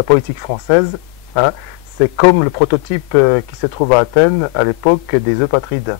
la politique française, hein, c'est comme le prototype qui se trouve à Athènes à l'époque des Eupatrides.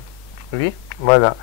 Oui. Voilà.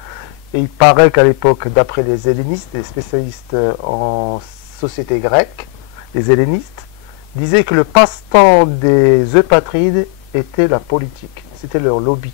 Et il paraît qu'à l'époque, d'après les hellénistes, les spécialistes en société grecque, les hellénistes, disaient que le passe-temps des Eupatrides était la politique. C'était leur lobby.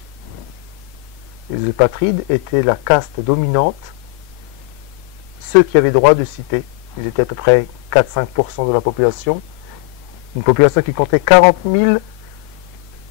Les Eupatrides étaient la caste dominante, ceux qui avaient droit de citer. Ils étaient à peu près 4-5% de la population. Une population qui comptait 40 000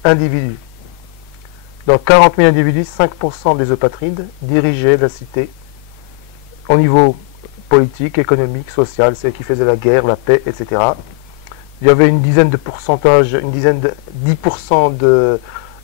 individus. Donc 40 000 individus, 5% des Eupatrides dirigeaient la cité au niveau politique, économique, social, c'est eux qui faisaient la guerre, la paix, etc. Il y avait une dizaine de pourcentages, 10%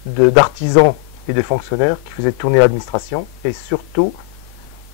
d'artisans et de fonctionnaires qui faisaient tourner l'administration, et surtout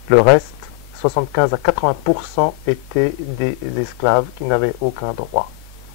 le reste, 75 à 80% étaient des esclaves qui n'avaient aucun droit.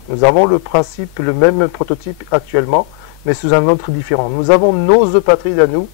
Nous avons le principe, le même prototype actuellement, mais sous un autre différent. Nous avons nos Eupatrides à nous,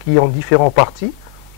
qui ont différents partis,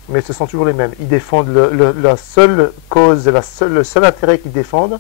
mais ce sont toujours les mêmes. Ils défendent la seule cause, le seul intérêt qu'ils défendent,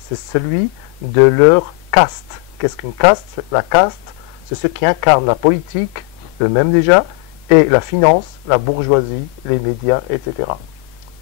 c'est celui de leur caste. Qu'est-ce qu'une caste? La caste, c'est ceux qui incarnent la politique, eux-mêmes déjà, et la finance, la bourgeoisie, les médias, etc.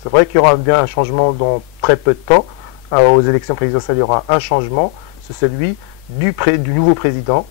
C'est vrai qu'il y aura bien un changement dans très peu de temps. Aux élections présidentielles, il y aura un changement, c'est celui du nouveau président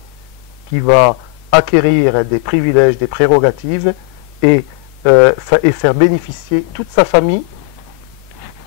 qui va acquérir des privilèges, des prérogatives et faire bénéficier toute sa famille,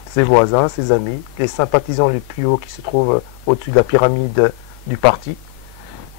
ses voisins, ses amis, les sympathisants les plus hauts qui se trouvent au-dessus de la pyramide du parti.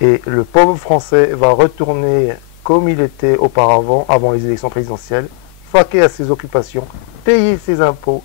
Et le pauvre Français va retourner comme il était auparavant, avant les élections présidentielles, vaquer à ses occupations, payer ses impôts,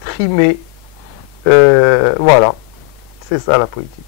trimer. Voilà, c'est ça la politique.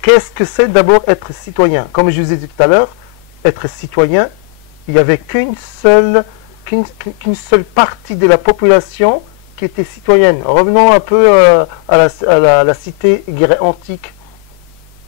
Qu'est-ce que c'est d'abord être citoyen? Comme je vous ai dit tout à l'heure, être citoyen, il n'y avait qu'une seule partie de la population qui était citoyenne. Revenons un peu à la cité antique,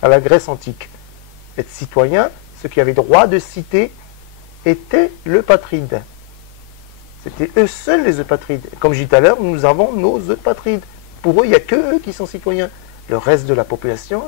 à la Grèce antique. Être citoyen, ceux qui avaient droit de citer, étaient l'Eupatride. C'était eux seuls les Eupatrides. Comme je disais tout à l'heure, nous avons nos Eupatrides. Pour eux, il n'y a que eux qui sont citoyens. Le reste de la population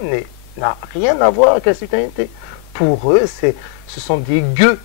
n'a rien à voir avec la citoyenneté. Pour eux, ce sont des gueux,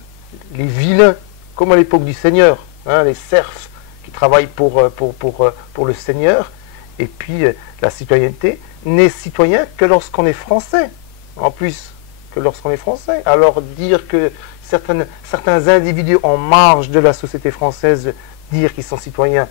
les vilains, comme à l'époque du Seigneur, hein, les serfs qui travaillent pour le Seigneur. Et puis, la citoyenneté n'est citoyen que lorsqu'on est français. En plus, que lorsqu'on est français. Alors, dire que certains individus en marge de la société française, dire qu'ils sont citoyens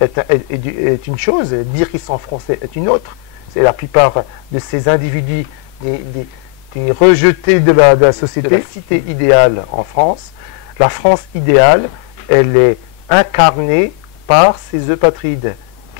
est une chose, dire qu'ils sont français est une autre. C'est la plupart de ces individus, des rejetés de la société, de la cité idéale en France. La France idéale, elle est incarnée par ces Eupatrides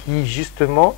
qui, justement,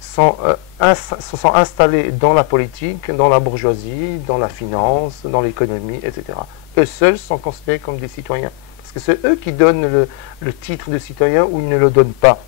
sont installés dans la politique, dans la bourgeoisie, dans la finance, dans l'économie, etc. Eux seuls sont considérés comme des citoyens. Parce que c'est eux qui donnent le titre de citoyen ou ils ne le donnent pas.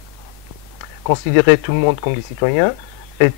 Considérer tout le monde comme des citoyens est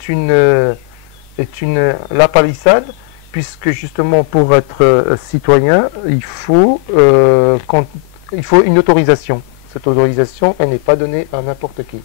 la palissade, puisque justement pour être citoyen, il faut une autorisation. Cette autorisation, elle n'est pas donnée à n'importe qui.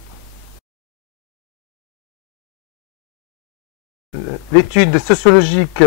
L'étude sociologique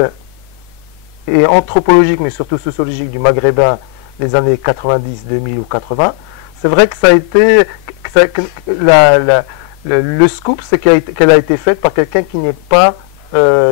et anthropologique, mais surtout sociologique du Maghrébin des années 90, 2000 ou 80, c'est vrai que ça a été... le scoop, c'est qu'elle a été faite par quelqu'un qui n'est pas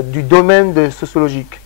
du domaine sociologique.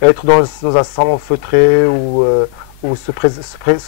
Être dans un salon feutré ou se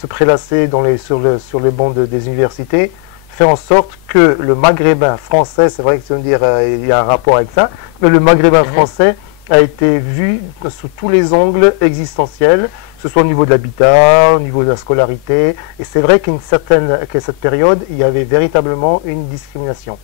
prélasser sur les bancs des universités fait en sorte que le maghrébin français, c'est vrai que dire il y a un rapport avec ça, mais le maghrébin français a été vu sous tous les angles existentiels, que ce soit au niveau de l'habitat, au niveau de la scolarité, et c'est vrai qu'à cette période, il y avait véritablement une discrimination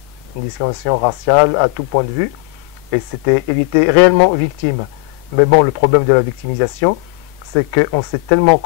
raciale à tout point de vue, et il était réellement victime. Mais bon, le problème de la victimisation, c'est qu'on s'est tellement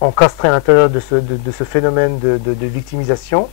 encastré à l'intérieur de ce phénomène de victimisation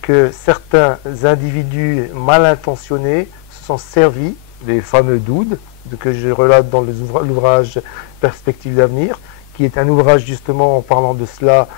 que certains individus mal intentionnés se sont servis des fameux doudes que je relate dans l'ouvrage Perspectives d'avenir, qui est un ouvrage justement en parlant de cela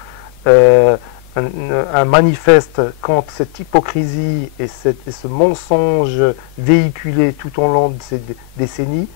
euh, un, un manifeste contre cette hypocrisie et ce mensonge véhiculé tout au long de ces décennies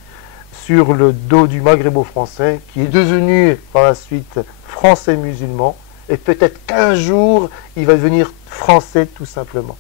sur le dos du maghrébo-français, qui est devenu par la suite français musulman, et peut-être qu'un jour, il va devenir français tout simplement.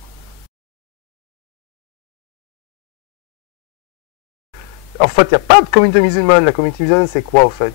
En fait, il n'y a pas de communauté musulmane. La communauté musulmane, c'est quoi, en fait?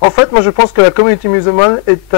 En fait, moi, je pense que la communauté musulmane est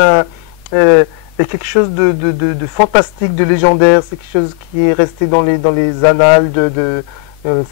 quelque chose de fantastique, de légendaire. C'est quelque chose qui est resté dans les annales elle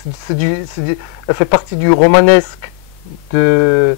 fait partie du romanesque, du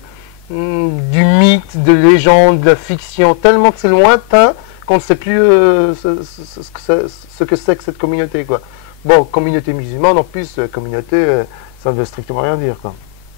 mythe, de légende, de la fiction, tellement que c'est lointain qu'on ne sait plus ce que c'est que cette communauté, quoi. Bon, communauté musulmane, en plus, communauté, ça ne veut strictement rien dire, quoi.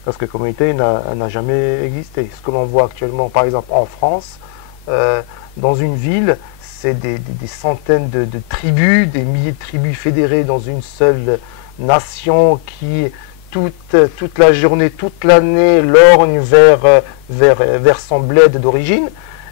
Parce que communauté n'a jamais existé. Ce que l'on voit actuellement, par exemple, en France, dans une ville, c'est des centaines de tribus, des milliers de tribus fédérées dans une seule nation qui, toute la journée, toute l'année, lorgne vers son bled d'origine,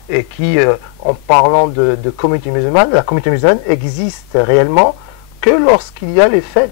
et qui, en parlant de communauté musulmane, la communauté musulmane existe réellement que lorsqu'il y a les fêtes.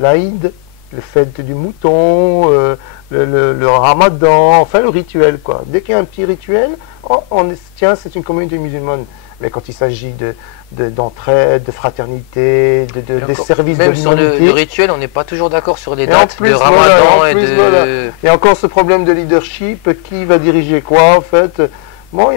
L'Aïd, les fêtes du mouton, le ramadan, enfin le rituel, quoi. Dès qu'il y a un petit rituel, tiens, c'est une communauté musulmane. Mais quand il s'agit d'entraide, de fraternité, des services de l'humanité... Même sur le rituel, on n'est pas toujours d'accord sur les dates de Ramadan Il y a encore ce problème de leadership, qui va diriger quoi, en fait. Bon,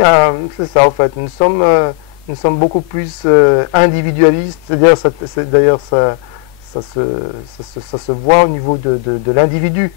c'est ça, en fait. Nous sommes beaucoup plus individualistes. D'ailleurs, ça se voit au niveau de l'individu,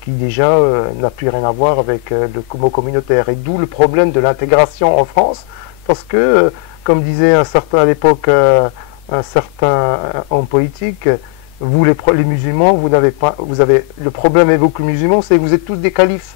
qui déjà n'a plus rien à voir avec le mot communautaire. Et d'où le problème de l'intégration en France, parce que, comme disait à l'époque un certain homme politique, vous les musulmans, le problème avec vous les musulmans, c'est que vous êtes tous des califes.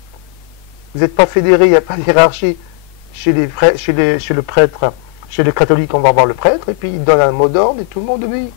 Vous n'êtes pas fédérés, il n'y a pas de hiérarchie. Chez le prêtre, chez les catholiques, on va voir le prêtre, et puis il donne un mot d'ordre et tout le monde obéit.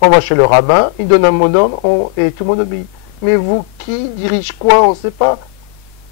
On va chez le rabbin, il donne un mot d'ordre et tout le monde obéit. Mais vous, qui dirige quoi? On ne sait pas.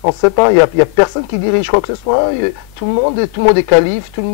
On ne sait pas, il n'y a personne qui dirige quoi que ce soit. Tout le monde est calife, tout le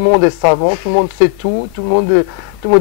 monde est savant, tout le monde sait tout le monde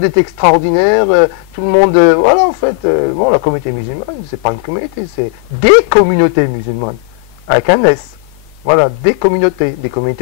est extraordinaire, tout le monde... voilà, en fait, bon, la communauté musulmane, c'est pas une communauté, c'est des communautés musulmanes, avec un S. Voilà, des communautés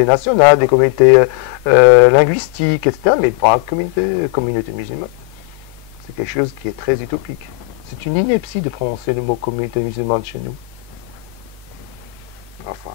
nationales, des communautés linguistiques, etc., mais pas une communauté musulmane. C'est quelque chose qui est très utopique. C'est une ineptie de prononcer le mot communauté musulmane chez nous. Enfin.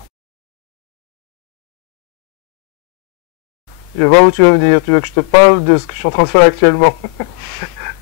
Je vois où tu veux me dire. Tu veux que je te parle de ce que je suis en train de faire actuellement?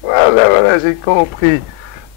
Voilà, j'ai compris.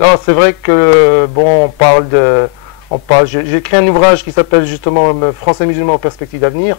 Non, c'est vrai que, bon, j'ai écrit un ouvrage qui s'appelle justement Français musulmans en perspective d'avenir.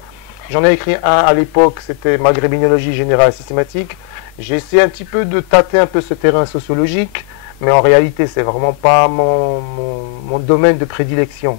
J'en ai écrit un à l'époque, c'était Maghrébinologie générale et systématique. J'ai essayé un petit peu de tâter un peu ce terrain sociologique, mais en réalité, c'est vraiment pas mon domaine de prédilection.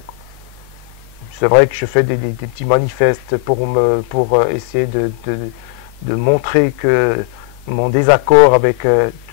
C'est vrai que je fais des petits manifestes pour essayer de montrer que mon désaccord avec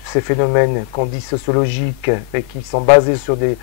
ces phénomènes qu'on dit sociologiques et qui sont basés sur des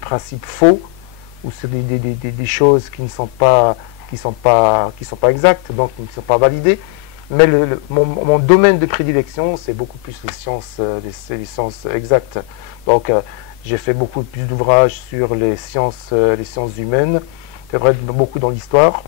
principes faux ou sur des choses qui ne sont pas exactes, donc qui ne sont pas validées. Mais mon domaine de prédilection, c'est beaucoup plus les sciences exactes. Donc j'ai fait beaucoup plus d'ouvrages sur les sciences humaines. C'est vrai, beaucoup dans l'histoire,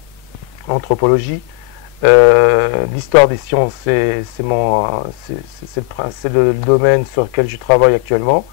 l'anthropologie. L'histoire des sciences, c'est le domaine sur lequel je travaille actuellement.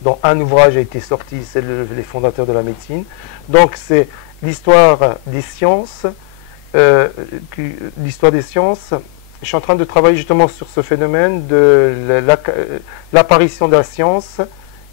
Dont un ouvrage a été sorti, c'est les fondateurs de la médecine. Donc c'est l'histoire des sciences. L'histoire des sciences. Je suis en train de travailler justement sur ce phénomène de l'apparition de la science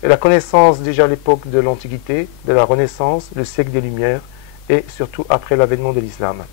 et la connaissance déjà à l'époque de l'Antiquité, de la Renaissance, le siècle des Lumières, et surtout après l'avènement de l'islam.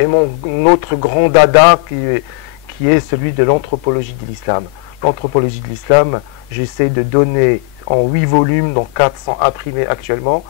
Et mon autre grand dada qui est celui de l'anthropologie de l'islam. L'anthropologie de l'islam, j'essaie de donner en 8 volumes, dont 4 sont imprimés actuellement,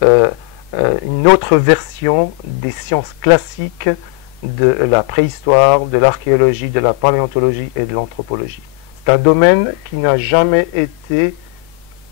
une autre version des sciences classiques de la préhistoire, de l'archéologie, de la paléontologie et de l'anthropologie. C'est un domaine qui n'a jamais été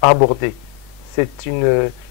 abordé.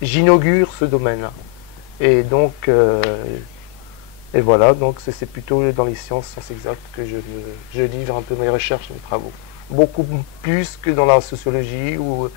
J'inaugure ce domaine-là. Et donc, Et voilà, donc c'est plutôt dans les sciences exactes que je livre un peu mes recherches, mes travaux. Beaucoup plus que dans la sociologie où,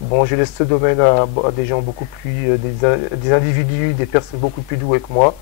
bon, je laisse ce domaine à des gens beaucoup plus, des individus, des personnes beaucoup plus douées que moi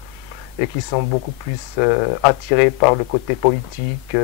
et qui sont beaucoup plus attirés par le côté politique,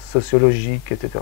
sociologique, etc.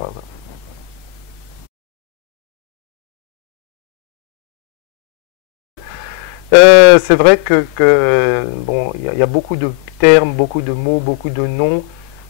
C'est vrai que bon, il y a beaucoup de termes, beaucoup de mots, beaucoup de noms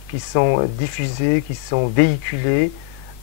qui sont diffusés, qui sont véhiculés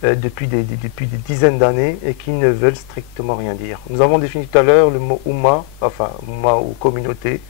depuis des dizaines d'années et qui ne veulent strictement rien dire. Nous avons défini tout à l'heure le mot Oumma, enfin Oumma ou communauté,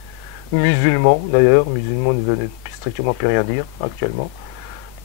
musulman d'ailleurs, musulman ne veut strictement plus rien dire actuellement.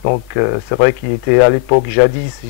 Donc c'est vrai qu'il était à l'époque, jadis,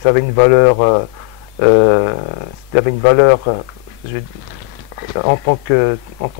ça avait une valeur, en tant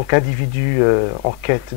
qu'individu en quête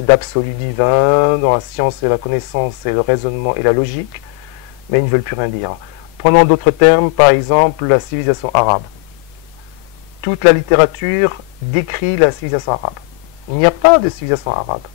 d'absolu divin, dans la science et la connaissance et le raisonnement et la logique, mais ils ne veulent plus rien dire. Prenons d'autres termes, par exemple la civilisation arabe. Toute la littérature décrit la civilisation arabe. Il n'y a pas de civilisation arabe.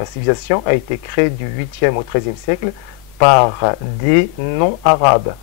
La civilisation a été créée du 8e au 13e siècle par des non-arabes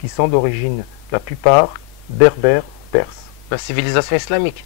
qui sont d'origine, la plupart, berbères, perses. La civilisation islamique.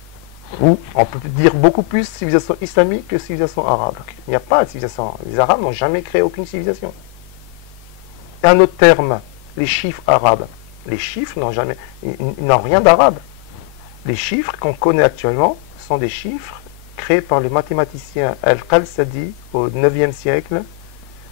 Ou, on peut dire beaucoup plus civilisation islamique que civilisation arabe. Il n'y a pas de civilisation arabe. Les Arabes n'ont jamais créé aucune civilisation. Un autre terme, les chiffres arabes. Les chiffres n'ont rien d'arabe. Les chiffres qu'on connaît actuellement sont des chiffres créés par le mathématicien Al-Khalsadi au 9e siècle,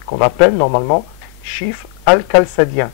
qu'on appelle normalement chiffres al-Khalsadiens,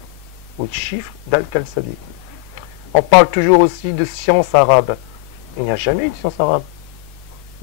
ou chiffres d'Al-Khalsadi. On parle toujours aussi de science arabe. Il n'y a jamais eu de science arabe.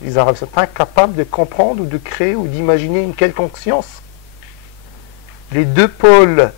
Les Arabes sont incapables de comprendre ou de créer ou d'imaginer une quelconque science. Les deux pôles,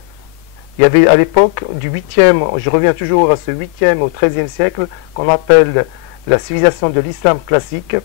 il y avait à l'époque du 8e, je reviens toujours à ce 8e au 13e siècle, qu'on appelle la civilisation de l'islam classique,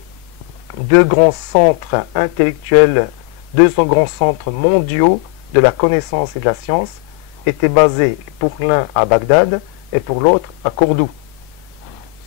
deux grands centres intellectuels, deux grands centres mondiaux de la connaissance et de la science, étaient basés pour l'un à Bagdad et pour l'autre à Cordoue.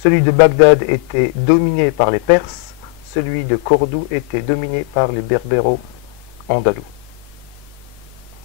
Celui de Bagdad était dominé par les Perses, celui de Cordoue était dominé par les Berbéro-Andalous.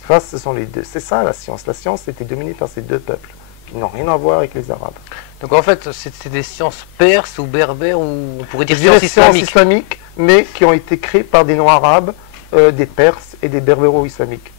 Ça, ce sont les deux. C'est ça la science. La science était dominée par ces deux peuples qui n'ont rien à voir avec les Arabes. Donc en fait, c'est des sciences perses ou berbères, ou on pourrait dire sciences islamiques, mais qui ont été créées par des non-arabes, des Perses et des berbéro-islamiques.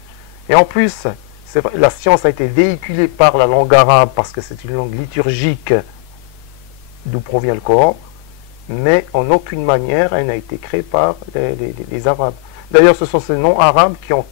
Et en plus, la science a été véhiculée par la langue arabe parce que c'est une langue liturgique d'où provient le Coran, mais en aucune manière elle n'a été créée par les Arabes. D'ailleurs, ce sont ces non-arabes qui ont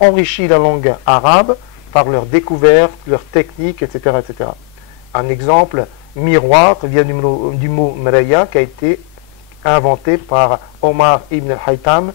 enrichi la langue arabe par leurs découvertes, leurs techniques, etc., etc. Un exemple, miroir, vient du mot maraya, qui a été inventé par Omar ibn al-Haytham,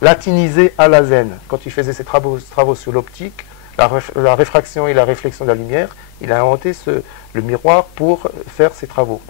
latinisé à la zen. Quand il faisait ses travaux sur l'optique, la réfraction et la réflexion de la lumière, il a inventé le miroir pour faire ses travaux.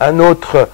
Un autre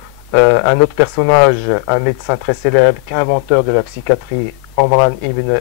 personnage, un médecin très célèbre, qui est inventeur de la psychiatrie,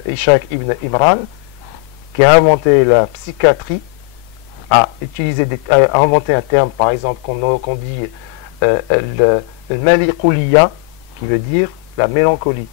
Ishaq ibn Imran, qui a inventé la psychiatrie, a inventé un terme, par exemple, qu'on dit le maliquliya, qui veut dire la mélancolie.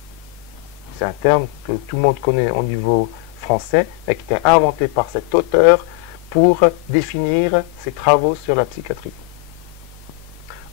C'est un terme que tout le monde connaît au niveau français, et qui était inventé par cet auteur pour définir ses travaux sur la psychiatrie.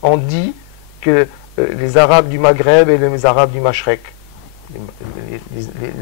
On dit que les Arabes du Maghreb et les Arabes du Mashrek,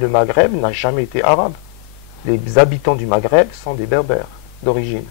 le Maghreb n'a jamais été arabe. Les habitants du Maghreb sont des berbères d'origine.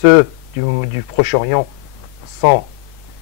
Ceux du Proche-Orient sont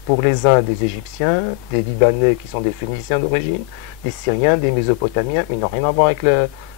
pour les uns des Égyptiens, des Libanais qui sont des Phéniciens d'origine, des Syriens, des Mésopotamiens, mais ils n'ont rien à voir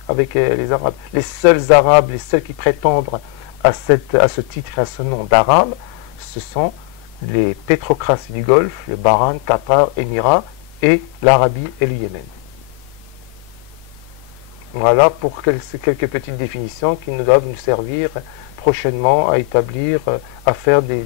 avec les Arabes. Les seuls Arabes, les seuls qui prétendent à ce titre, à ce nom d'Arabe, ce sont les pétrocraties du Golfe, le Bahreïn, Qatar, Émirats, et l'Arabie et le Yémen. Voilà pour quelques petites définitions qui nous doivent nous servir prochainement à établir, à faire des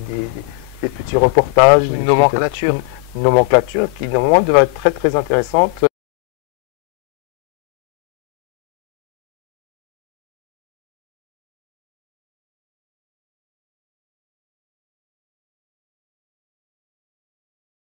petits reportages. Une nomenclature. Une nomenclature qui normalement devrait être très très intéressante.